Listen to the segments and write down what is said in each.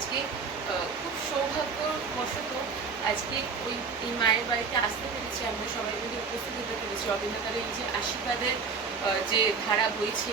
আজকে খুব সৌভাগ্যবশত আজকে এই মায়ের বাড়িতে আসতে পেরেছি, আমরা সবাই মিলে উপস্থিত হতে পেরেছি। রবীন্দ্রনাথের এই যে আশীর্বাদের যে ধারা বইছে,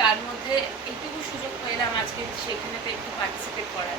তার মধ্যে এইটুকু সুযোগ পেলাম আজকে সেখানেতে একটু পার্টিসিপেট করার।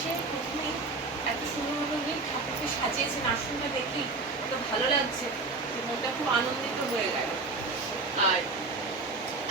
সে প্রথমেই এত সুন্দরভাবে ঠাকুরকে সাজিয়েছেন, আসনটা দেখি এত ভালো লাগছে, মনটা খুব আনন্দিত হয়ে গেল। আর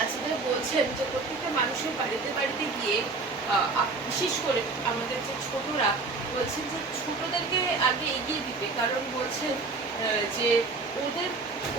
আজকে বলছেন যে প্রত্যেকটা মানুষের বাড়িতে বাড়িতে গিয়ে বিশেষ করে আমাদের যে ছোটরা বলছেন যে ছোটদেরকে আগে এগিয়ে দিতে, কারণ বলছেন যে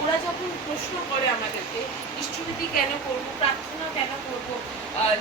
ওরা যখন প্রশ্ন করে আমাদেরকে ইষ্টবিধি কেন করব, প্রার্থনা কেন করব,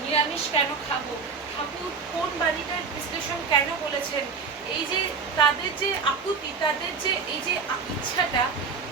নিরামিষ কেন খাবো, ঠাকুর কোন বাড়িটার বিশ্লেষণ কেন বলেছেন, এই যে তাদের যে আকুতি, তাদের যে এই যে ইচ্ছাটা,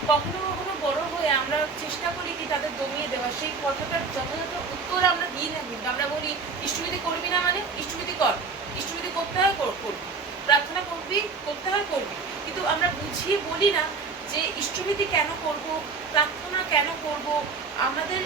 কখনো কখনো বড় হয়ে আমরা চেষ্টা করি কি তাদের দমিয়ে দেওয়া, সেই কথাটার যথাযথ উত্তর আমরা দিই না। কিন্তু আমরা বলি ইষ্টবিধি করবি না মানে ইষ্টবিধি কর, ইষ্টবিধি করতে হয় করবি, প্রার্থনা করবি করতে হয় করবি, কিন্তু আমরা বুঝিয়ে বলি না যে ইষ্টবিধি কেন করব, প্রার্থনা কেন করব। আমাদের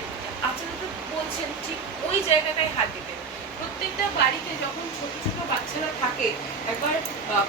আচরণ বলছেন ঠিক ওই জায়গাটায় হাত দিতে। প্রত্যেকটা বাড়িতে যখন ছোট ছোট বাচ্চারা থাকে, একবার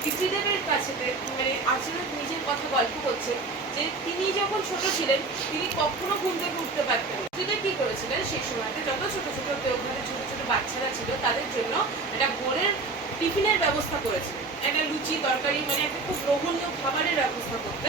পিতৃদেবের কাছে মানে আচরণ নিজের কথা গল্প করছে যে তিনি যখন ছোট ছিলেন তিনি কখনো ঘুম থেকে উঠতে পারতেন। পিতৃদেব কি করেছিলেন সেই সময়তে যত ছোট ছোট ওখানে ছোট ছোট বাচ্চারা ছিল তাদের জন্য একটা ভোরের টিফিনের ব্যবস্থা করেছিলেন, একটা লুচি তরকারি মানে একটা খুব গ্রহণীয় খাবারের ব্যবস্থা করতেন।